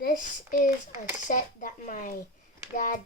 This is a set that my dad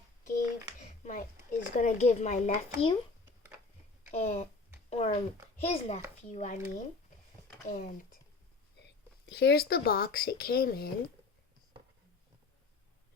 is gonna give my nephew, or his nephew, I mean. And here's the box it came in.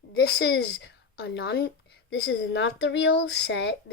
This is not the real set.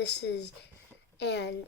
And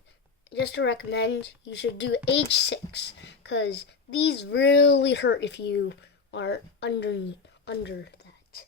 just to recommend, you should do age 6, because these really hurt if you are under that.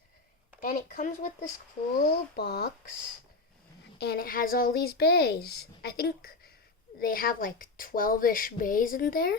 And it comes with this cool box, and it has all these bays. I think they have like 12-ish bays in there.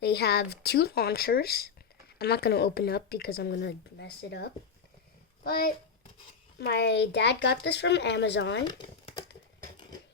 They have 2 launchers. I'm not going to open up because I'm going to mess it up. But my dad got this from Amazon.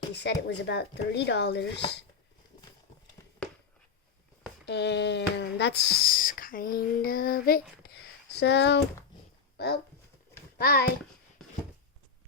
He said it was about $30. And that's kind of it. So, well, bye.